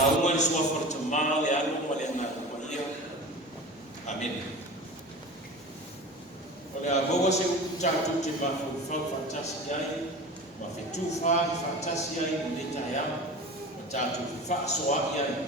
Raunga ni sua for tama le anu mo le na ko ia. Amen. Ole a boa se tatu te ma fa fantastic ai, ma fe tu fa fantastic ai ni ta ya. Ma tatu fa so ai.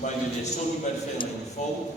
Ma ni le so ni ba fe na ni fo.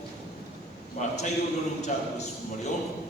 Ma tayo no no ta ko morion.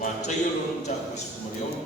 Ma tayo no no ta ko morion.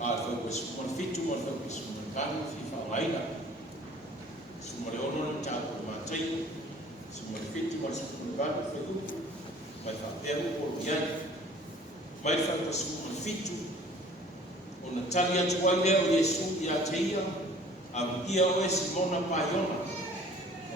A fa ko mon fitu mon fa ko mon kan fi fa laina. Sumare ono no tato ma tai sumare fitu ma sumare bado fetu mai fa pelu por biai mai fa ko sumare fitu ona talia tuale o Yesu ya teia am ia o Simona Paiona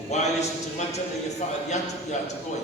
o wai se tangata le fa aliatu ya takoi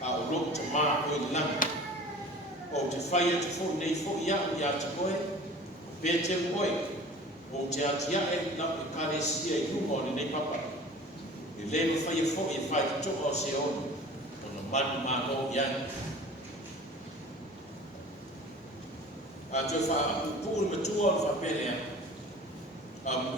a o lo tama o lang o te faia te fo nei fo ya takoi pe te oi o te atia e na e kare sia i rumo ni nei papa. I leo fai e fo e fai to o se ono. Ono manu mano iai. A tue fa a pupul matua o fa pelea.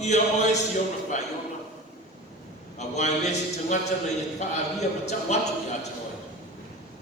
Ia oe si ono pa iona. A wai lesi te ngata na i pa a ria mata watu i ati oe.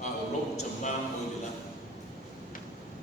A o loku ta maa o ni la.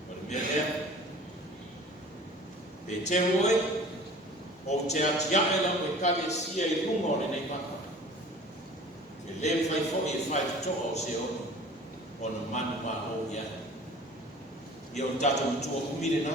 O ni mea lea. Pe te oe. O te atiae la o kare sia i rungo le nei paka. E le fai fo e fai te toa o se o na manu ma o ia. Ia o tata mutua kumire na.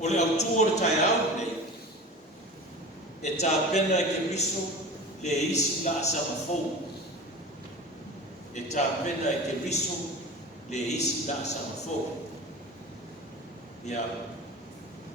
O le au tua o tai au nei. E ta pena e ke miso le isi la asama fou. E ta pena e ke miso le isi la asama fou. Ia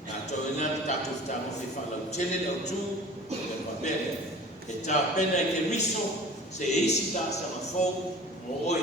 na toina tatu tamo fi fala uchele la utu le papele e ta pena e ke miso se isi la sama fo mo oi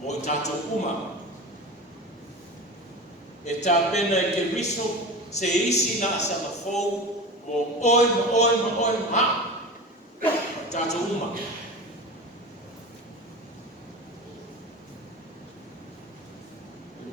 mo tatu uma e ta pena e ke miso se isi la sama fo mo oi ma tatu uma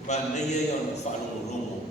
ma nei e ona whaalongo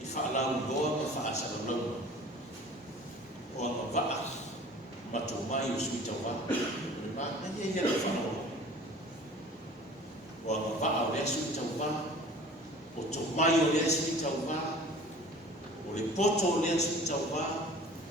i whaalau loa ma whaasaralongo o anga waa ma tō mai o suita wā ma nei e ona whaalongo o anga waa o rea suita wā o tō mai o rea suita wā o le poto o rea suita wā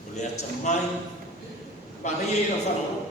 o le ata mai ma nei e ona whaalongo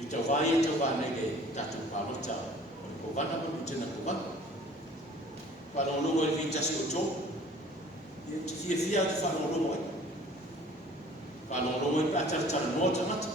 i tau vai nege tatu palota o le kovana ma kutena kovana. Whanonongo e vitasi o tō. I tiki e fia te whanonongo e. Whanonongo e pātaratara noa tangata.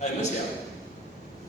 Ai masi au.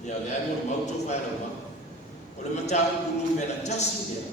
Ia le ai mo le mauto whaeraua. O le matāu kunu mena tasi lea.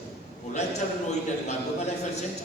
O lai tara no i nere ngā longa lai whariseta.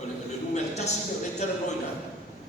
O le numera tasi lea o lai tara no i nā.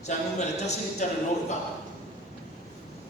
Sa numera tasi li tara no ka.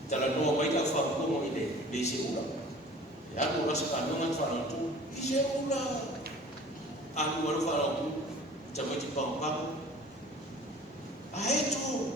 Tara no mai ka fa ko mo ide be se ula. Ya ko rasa ka no ngat fa no tu. Se ula. Aku waru fa no tu. Ta mai ti pa pa. Ai tu.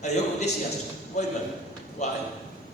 Ayo desi as. Wai ba. Wai.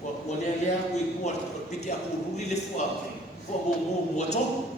Wa le le ku i ku ar piti aku ruli le fu a. Fu mo to.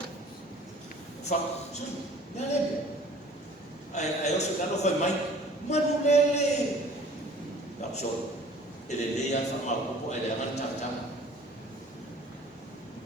Fa. Ya le. Ai so ka no fa mai. Manu lele. Tak so. Ele leia fa ma ko ele an tata.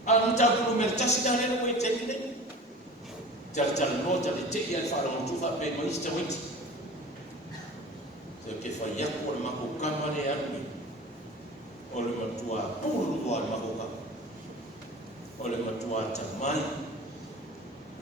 An ta ku mer tasi da le ko te le. Tar no ta le te ia fa ron tu fa pe mo ista wit. Se ke fa ya ko ma ko kama le ani. O le matua pulu o le ma ko ka. O le matua ta mai.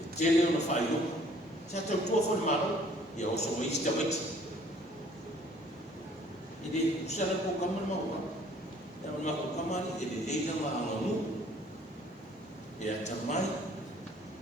E tele no fa yo. Sa te tu fo maro. Ia o so ista wit. Ini usara ko kamal mau ya ma ko kamal ele leila ma anu ya tamai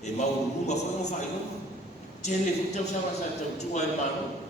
e mau runga fo no fai no tele futa usara sa tau tua e mano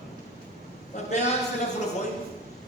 ma pe a fila fo foi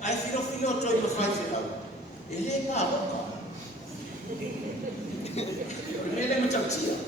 ai filo to i fai se la ele pa ba ele me tautia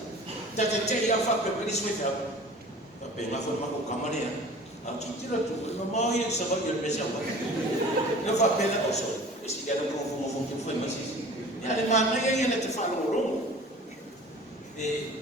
ta te ia fa pe ni sweta pa pe ma fo ma ko kamal ya a titira tu ma mai sa va ia mesa wa no fa pena o so e si gara con fumo che foi ma si ya le ma nei e ne te fa lo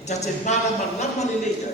tate mana manama le leita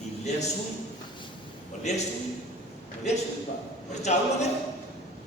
I lea sui o lea sui ba o taua le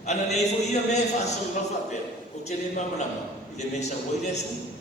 ana nei fo ia me fa so no fa pe o tele mama lama le mesa o lea sui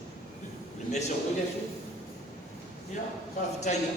ya fa fitaia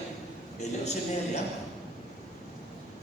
e le se me le apa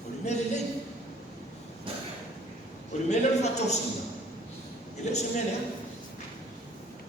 o le me le o le me le fa tosina e le se me le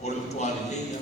o le tuale le ia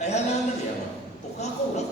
ai ana na le ama o ka ko la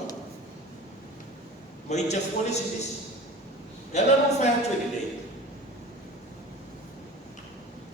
mai te fole se desi ya la no fa atu le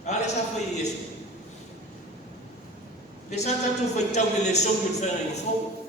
ale sa fa Yesu le sa ta tu fa tau le so mi fa in fo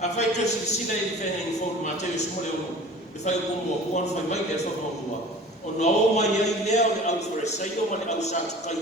a fa tu si la il fa in fo Mateo smole o le fa ko mo ko fa mai le fa ko o no mai ai le o le au for sai o le au sa tai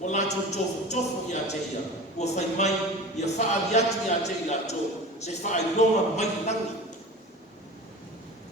o la tu tofu ya te ia o fa mai ia fa aliati ya te ila to se fa I lona mai langi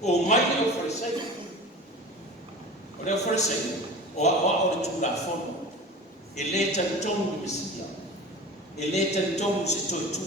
o mai le farisei o le farisei o le tu la fono e le tantonu de Mesia e le tantonu se toi tu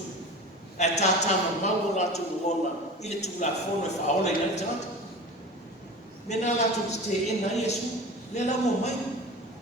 e tatama mau la tu ona i le tu la fono e fa ola i nai tata me na la tu te e na Yesu le la mo mai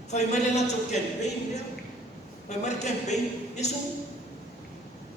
fai mai le la tu campaign lea fai mai campaign Yesu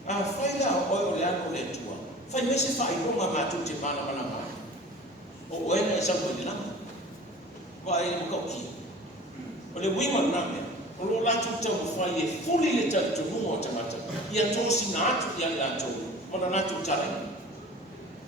a fai la o le ano le tua fai mai se fai longa ma tu te mana mai o ena sa ko dina wa e mo ki o le wima na me o lo la tu te mo fai e fuli le ta tu mo tamata ia to si na tu ia la to o na tu tale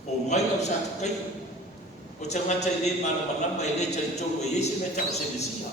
o mai o sa tu kai o tamata ile mana malamba ile ta to o yesi meta o se disia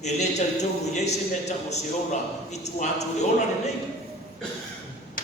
ile ta to o yesi meta o se ora I tu atu le ora nei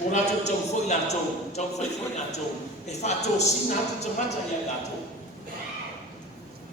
o la tu to foi la to foi la to e fa to si na tu tamata ia la to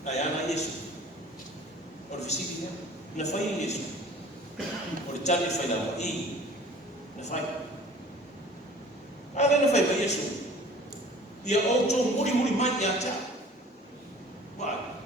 ai ana Yesu o le fisiki na fai Yesu o le tani fai la I na fai ana na fai Yesu ia o to muri mai ia ta wa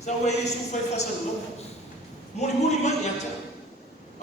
sa we Yesu fai fasa lo muri mai ia ta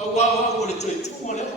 wa o le tu mo le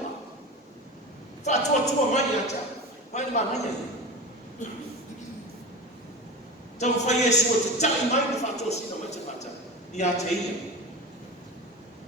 fa tu mai ia ta mai mai Tau fai Yesu o te tai mai ni whato sina mai te mata. Ia te ia.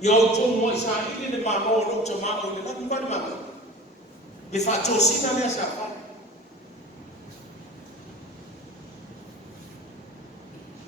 Ia o tō mo I sa ili le mama o no te mama o le laki mani mama. Le whato sina mea sa wha.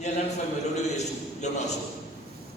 Ia nani fai mai lore Yesu, leo naso.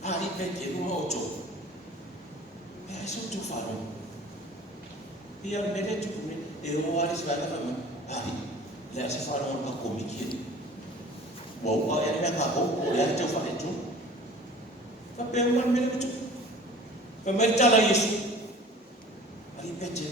I peke luma o tō. Ia Yesu tu wharo. Ia mele tu kume, e o ari se vana whama. Ari, lea se wharo o ka komikia. Wow, ya ni ka ko ya te fa tu. Ka pe man me tu. Ka me ta la Yesu. Ali pete.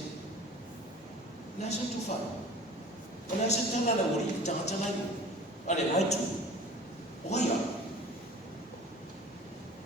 Na se tu fa. Ona se ta la wori ta ta la. Ale ai tu. Oya.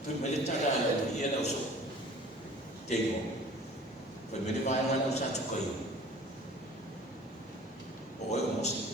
Tu me ta la ya na so. Tengo. Ka me vai na sa tu ko yo. O mo se.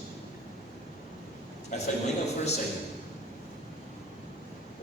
Ai fai mai na farisei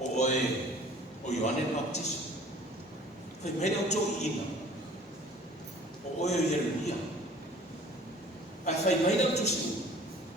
o Ioane Baptista fai mai na to ina o Jeremia ai fai mai na to si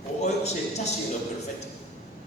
o se tasi na perfeito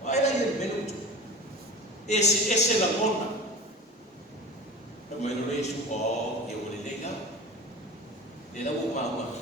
ai la Jeremia to ese la mona o mai no Yesu o e o le lega le la o mama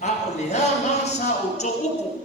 a o le na sa o to upu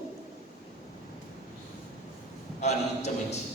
ari tamati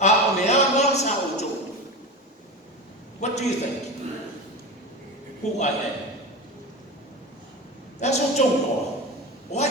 a me ama sa ojo. What do you think? Who I am? That's what John called. Why?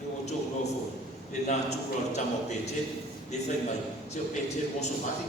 Le ojo no fo le na tu ro tamo pete le fai mai se pete o so mari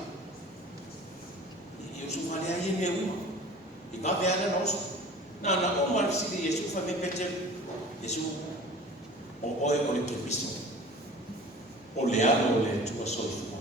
io so mari ai me uma I va bene no na o mal si Yesu fa me pete Yesu o le Cristo o le ano le tua soifua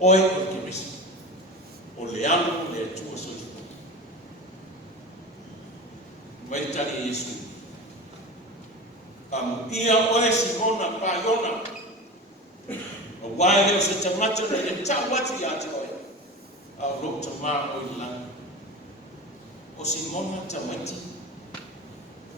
o le Cristo o le ano le tua soifua mai tani Yesu ia o Simona pa Yona o wai le se tamata le tawati ya te o lo tama o la o Simona tamaiti,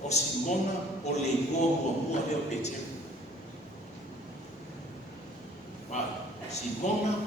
o Simona o le ingoa mua leo Petero. Simona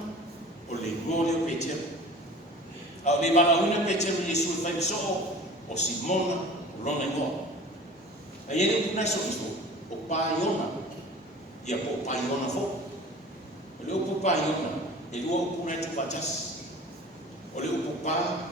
o le ingoa leo Petero. Au le malauina Petero Yesu e whai so o Simona o lona ingoa. A iene kuna so isto, o Paiona, ia po Paiona fo. O le upu Paiona, e lua upu na tu patas. O le upu Pa,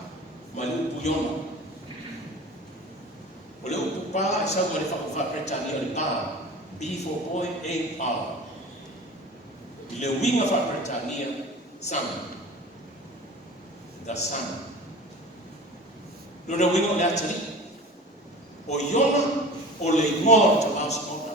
ma le upu Iona. O le upu Pa, e sau ma le whakawha Bretania le Pa, B for boy, A R. I le winga wha Bretania, son. The son. Luna winga o le atari. O Iona, o le ingoa te mau Simona.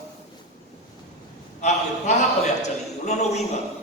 A le Pa o le atari, o lona winga.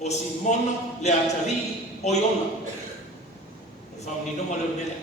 O Simona le atari o Iona. E whaunino le mele.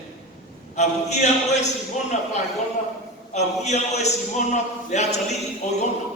Am ia o e Simona pa Iona, am ia o e Simona le atari o Iona.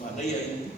Ma nei ai.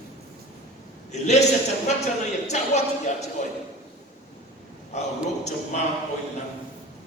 E lese te mata na ia tawatu ia te oe. A o lo te maa o ina.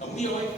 Am ia oe.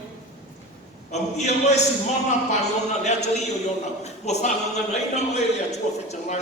Am ia o e Simona pa Iona le atari o Iona. Mo whananga na ina o e le atua wheta mai.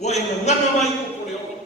Mo e ngana mai o le Iona.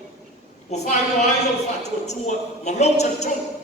O whaino ai o whatua tua, ma lo te tonu.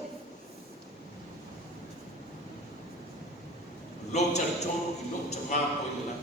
Lo te tonu i lo te maa o ina.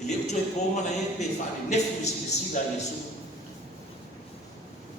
I le utu e pōmana e pe whaare nefu si te sila Yesu.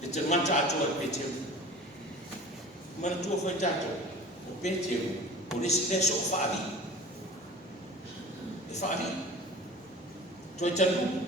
Le te mata atua e Petero. Mana tua whai tato o Petero o lesi leso o whaari. E whaari. Toi tanu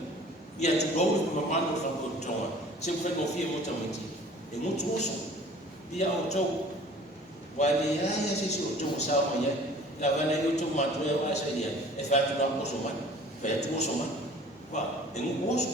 ia tu golu ma mano fa ko tonga. Se o whai mofia mo tamiti. E mutu oso. Ia o tau. Wale ia se o tau sa mai. La vana i o tau matua e wasa ia. E whatu na oso mai. Pea tu oso man. Wa, e ngu oso.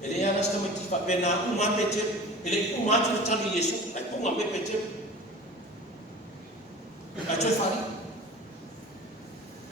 Ele ia nasta mati fa pena uma Petero. Ele uma atu tali Yesu, ai punga me Petero. A toi fari.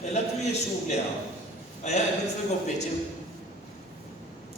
E la tu Yesu lea. Ai ai me foi go Petero.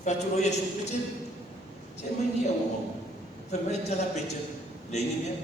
Fa tu lo Yesu Petero. Se mai dia o. Fa mai tala Petero. Le ni me.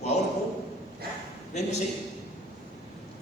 Wa ora ko. Le ni sei.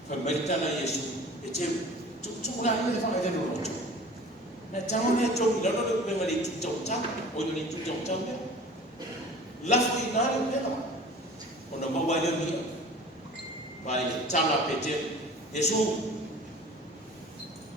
Fa mai tala Yesu Petero. Tuna ni fa ele no roto. Na tamo ne to la no pe mali tu tota o ni tu tota me. La fi na le pe no. Ona mo wa le ni. Vai tala Petero. Yesu.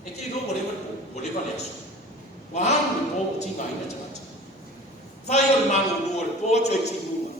E ke go mo le va leso. Wa am po ti mai na tata. Fai o mano no le po to ti no.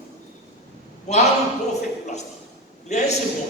Wa am po fe plastic. Le ese mo.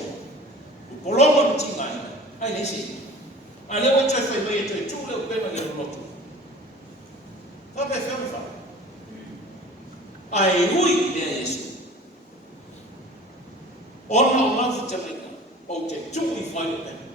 O polomo ti mai. Ai le si. Ale o te fai mai te tu le pena le roto. Fa pe fa fa. Ai hui le Yesu. Ona o mafu te reka. O te tu i fai le pena.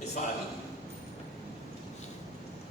E fa ali.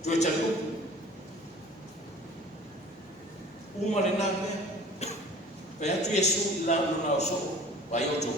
Tu e te lupu. Uma le nā mea. Pe atu Yesu i la nuna o so. Vai o to.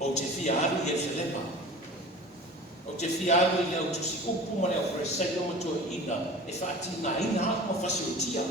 O te fia ali e Filipa. O te fialu i leo tu si upu ma leo fresai o matua ina e whaati na ina hapa ma whasi o tia.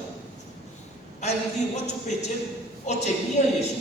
Ai li watu Petero o te nia Yesu.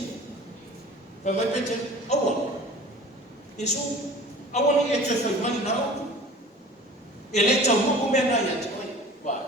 Pa mai Petero, awa. Yesu, awa ni e te whai mani na upu. E le tau muku mea nai a te oi. Wai.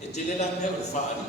E te lela mea o whaari.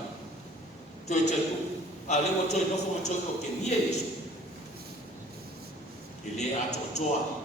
Toi te lupu. A lewa toi nofo ma toi o ke nia Yesu. Ele ato toa.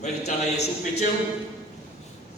Meli tala Yesu Petero.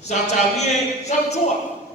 Sa tawie sa toa.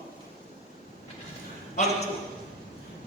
Antu.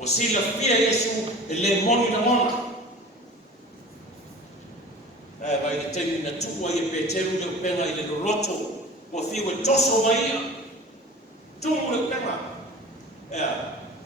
O sila fia Yesu ele moni na mona. Vai le tei na tua e Petero le pena i le roto. O fiwe toso maia. Tumu le pena.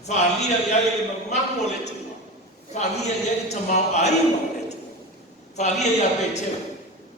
Whalia ia le mamamo le tua. Whalia ia le tamau aima le tua. Whalia ia Petero,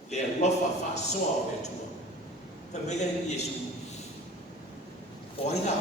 le alofa whasoa o le tua. Ka mea Yesu, o ai la,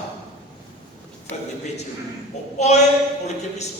whaile Petero, o oe o le kepiso,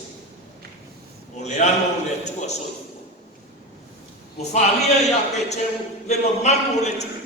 o le ano o le atua soi. Mo whalia ia Petero, le mamanu o le tua.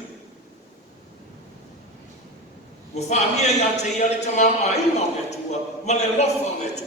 Mo whaamia ia te ia le tamama a inga o le atua, ma le lofa o le atua.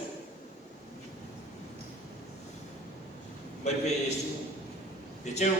Mai pe Yesu, e teu,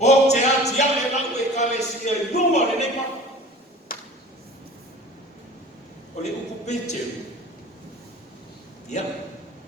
o te ati ale langu e kalesia I luma le nema. O le upu pe teu, ia,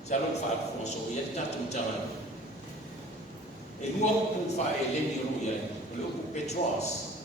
se alo whaafonso, ia tatu mtara. E lua upu wha e leni o ia, o le upu Petros,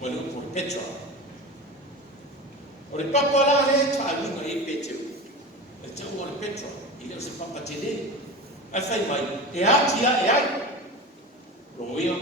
o le upu Petra. O le papa la he ta linga e pe teu, e tau o le Petra, I leo se papa te le. Ai fai mai, e ati a e ai. Roia,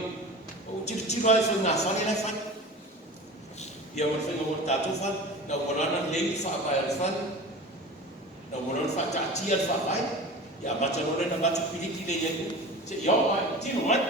o tiro ai fai ngā whare ai fai. Ia mo fai ngā tātou whai, na morana lei whaapai al whai, na morana wha tāti al whaapai, ia matanore na batu piriki le iei, te iau ai, tino mai.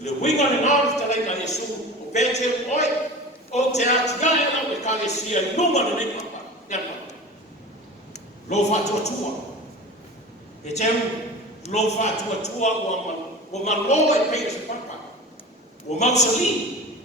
Le winga le nāru talai ka Yesu, o pēteu oi, o te ati a e nau e kālesia numa le nei papa, iana. Lo whātua, e teu, lo whātua o malo e pei se papa. O mausali.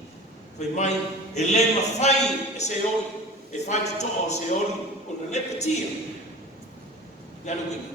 Koe mai, e le mawhai e se oli, e whai te toa o se oli, o na lepetia. Iana winga.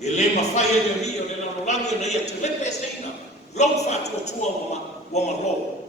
E le mawhai e le ria, o le nanolangi o na ia te lepe se ina. Lo whātua o malo.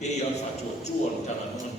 E ia whātua o tana noni.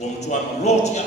O mtua malotia.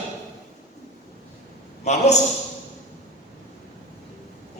Malosi.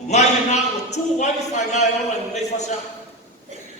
Mai na o tu wai whai ngai ola nei whasa.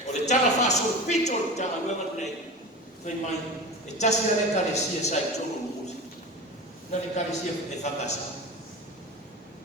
O le tana whaso pito o tana nuema nei. Whai mai, e tasi a le karesia sai tono nukusi. Na le karesia e whakasa.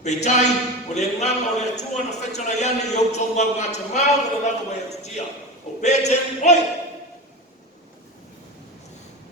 Peitai, o le nganga o le atua na whetana iane I au tau mau ngata mau o le langa mai atutia. O pēteri, oi!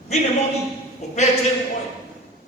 Mine moni, o pēteri, oi!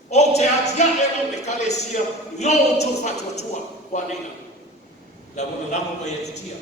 O te atia e le karesia, no o tu whatuatua, wa nina. La mona lama mai atutia.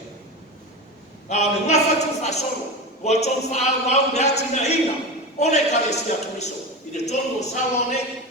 Le ngafa tu whasono, o tau whaau le ati na ina, o le karesia tumiso. I le tonu o sawa ne,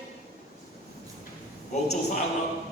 o tau whaau.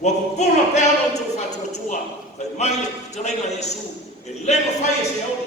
Wa pupula pēra o tau whatuatua, whai mai le talenga Yesu, e lema whai e se auri,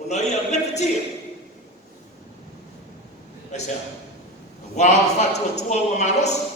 o na ia lepetia. Ai sea, wā whatuatua o marosi,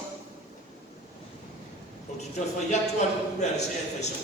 o ki toi whai atu a lukura le se e whai so.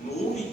Nuui,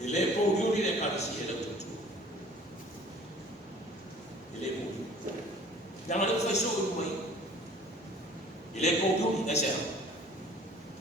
e le pou yuri le karasi e lau tutua. E le pou yuri. Yama le whai so e mai. I le kōpuni, e sea.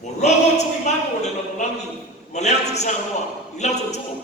O logo tui manu o le nanolangi, ma le atu sa noa, I lauto tua.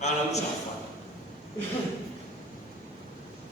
Ala usa whai.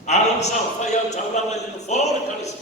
Ala usa whai au tauranga I le fōre karisi.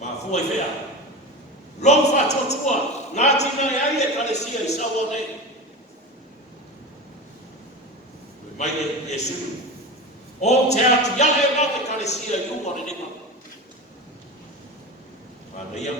Ma fua I whea. Long whatua tua, ngā tina e ai e karisia I sawa nei. Mai e Yesu. O te ati ia e rau e karesia I uma ne nema. Whanea.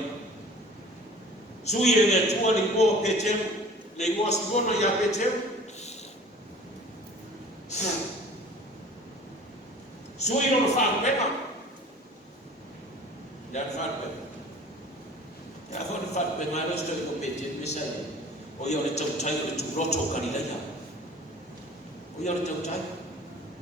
Sui e le tua ni ngō peteu, le ngō sivona ia peteu. Sui no whanpena. Ia whanpena. Ia whanpena rosto I ko peteu mesai. O ia le tautai o le tūroto karileia. O ia le tautai.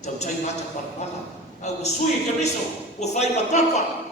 Tau tai mata parapala. Au sui ke miso, o whai ma papa.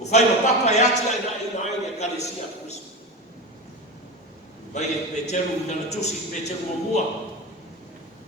O whai ma papa e ati ai na e kalesia kumiso. Vai e Peteru na tusi Peteru o mua.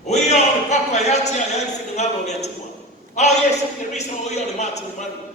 O ia o le papa e ati ai whingalo le atua. Yesu ke miso o ia le matu I manu.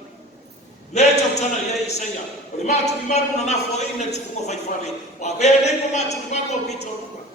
Le tau tana ia Isaia. O le matu I manu na nafo e ina tukungo whai whare. O a bea nengo matu I manu o pito rupa.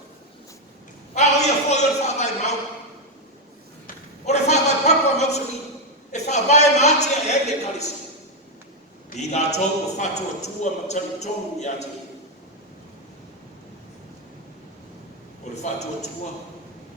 O ia fo i o le whakai mau. O le whakai papa mausami, e whabai maatia e ele kalisi. I ngā tau o whatua tua matari tonu I ati. O le whatua tua,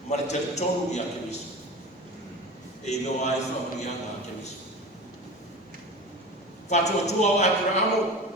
matari tonu I ati miso. E ino ai whamurianga ati miso. Whatua tua o Abrahamo.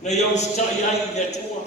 Na iau sitai ai I atua.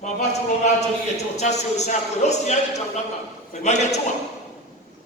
Ma batulo nātari e tō tasio I sāko e osi ai tauranga. Kai mai atua.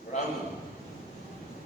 Rama,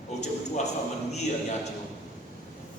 o te utua whamanuia I ate o.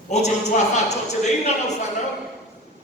O te utua whatua te reina na whanau,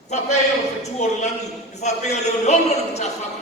Whapea o whetua o langi, e whapea leo leono na pita whaka.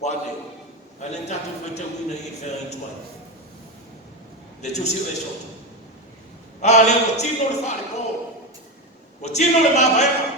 Wale, ale tatu whaitau ina i whea i tuai. Le tusi o e soto. Leo o tino le whaare kō. O tino le mabaenga.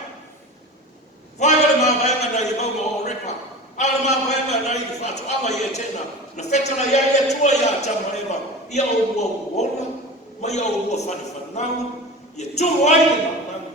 Whai o le mabaenga na i mauma o repa. Le mabaenga na i whatu ama i e tena. Na whetana ia e tua ia tama ewa. Ia o ua uola. Ma ia o ua whanau. Ia tumu ai le mabaenga.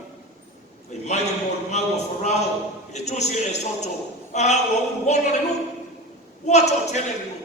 Whai mai e mō mau a wharao. Ia tusi e soto. O uola le nu. Ua to tele le nu.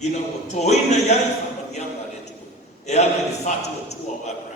Ina o toina iai whamanianga le tua. E ana le whatu o tua o Abraham.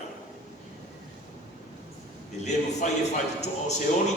E le mo fai e fai to o se ori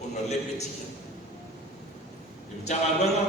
ona le petia e mtanga ngana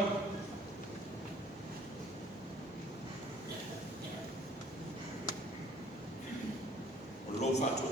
o lo fa to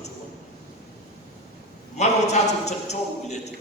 mano tatu tato ile tu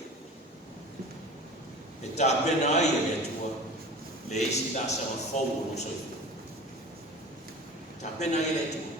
e ta pena ai le tua le isi da sa fo o so ta pena ai le tua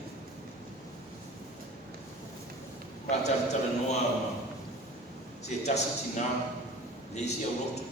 Tara noa se tasi tina le isi au roto.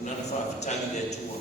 Nana whaafitai le tua.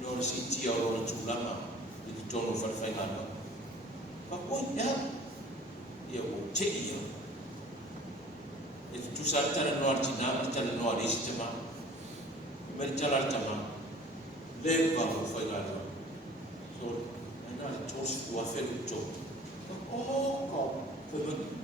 Nora si tia o rona tūlanga i ki tono whawhai ngana. Pakoi ea. Ia o te ia. E tu tusari tara noa tina, tara noa le isi tema. Meri tara tama. Le wau whai ngana. So, nana le tosi kua whelu toki. Oh,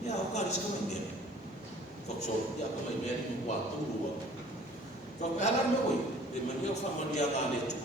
yeah, God is coming there. So, yeah, come on, man, you walk through the world. So, I don't know, the man of family are not there too.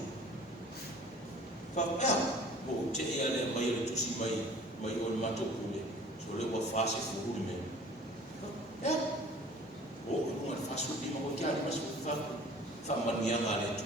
But, oh, tell you, my to see my own matter, so they were fast for who men. Yeah, oh, you want fast food, you want to carry us with family are not there too.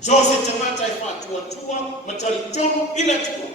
So, c'est un matin, il faut toi, matari John, il est tout.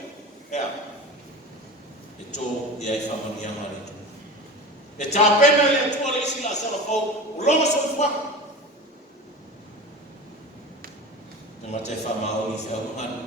Yeah. E tō i ai whamani amare tō. E tā pena le atua le isi la sara fau, o longa so whaka. Te matai whamao ni whiau manu.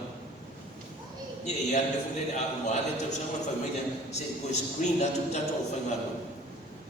I ane whunere a umare tau sama whai meida se koe screen atu tato o whai ngaro.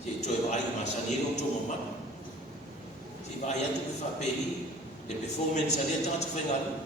Te toi wa ai masani e o tō manu. Te wa ai atu ke whaperi, le performance a lea tātu whai ngaro.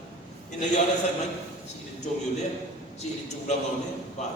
Ina i ane whai mai, si le tōmi o lea, si le tūranga o lea, pa.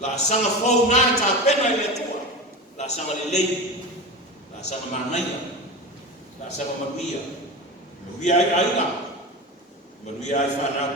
La sanga fau nā tā pena i le tua. La sanga le lei. La sanga manaia. La sanga manuia. Manuia ai aina. Manuia ai whanau.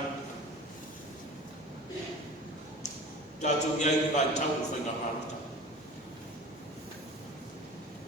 Tātou iai ni vai tau whai ngā maruta.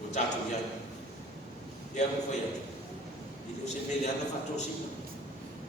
O tātou iai. Ia mo whai atu. I leo se mele ana whato sina.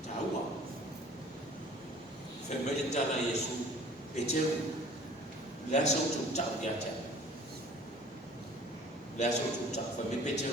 Tā ua. Whai mele tāna Iesu. E teru. La so tu tau ya ta. La so tu tau fa me pete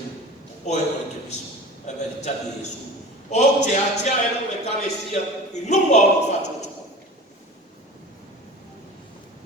o e o ke piso. A ver ta di Yesu. O te a tia e no e karesia i lunga o fa tu tu.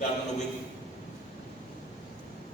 Dan no we.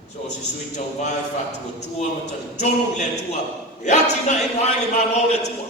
So se sui tau vai fa tu tua ma ta tono le tua. E ati na e mai ma no le tua.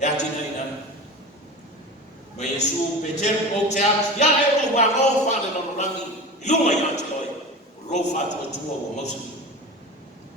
E ati na ina. Ma Yesu Peter o te ati ya e o wa o fa le no rangi luma ya te oi o lo fa tu tua o mosu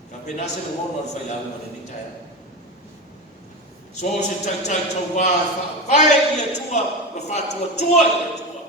ka pena se mo no fa ya ma ni tai so se tai to wa fa vai le tua lo fa tu tua le tua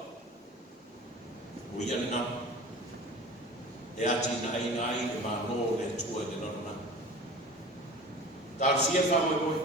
o ya na e ati na ai e ma no le tua de no na ta si e fa mo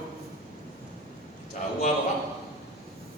ta wa va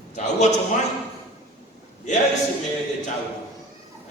Taua to mai. Ia isi me e taua.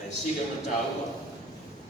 Ai siga na taua.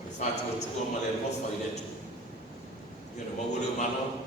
O fatu o tua ma le lofa i le tu. Ia no mau leo malo.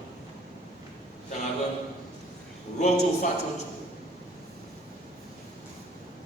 Tanga o roto fatu o tua.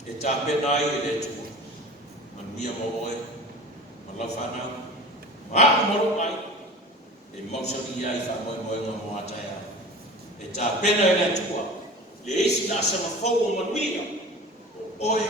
E tā pena ai e le tua. Manuia mo oe. Ma lofa na. Ma moro ai. E mausari ai fa moe moe ngā moata ia. E tā pena e le tua. Le isi la sama fau o manuia. Oe,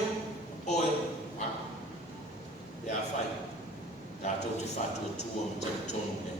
a. Le a fai. Tātou te whātua tua ma te tonu le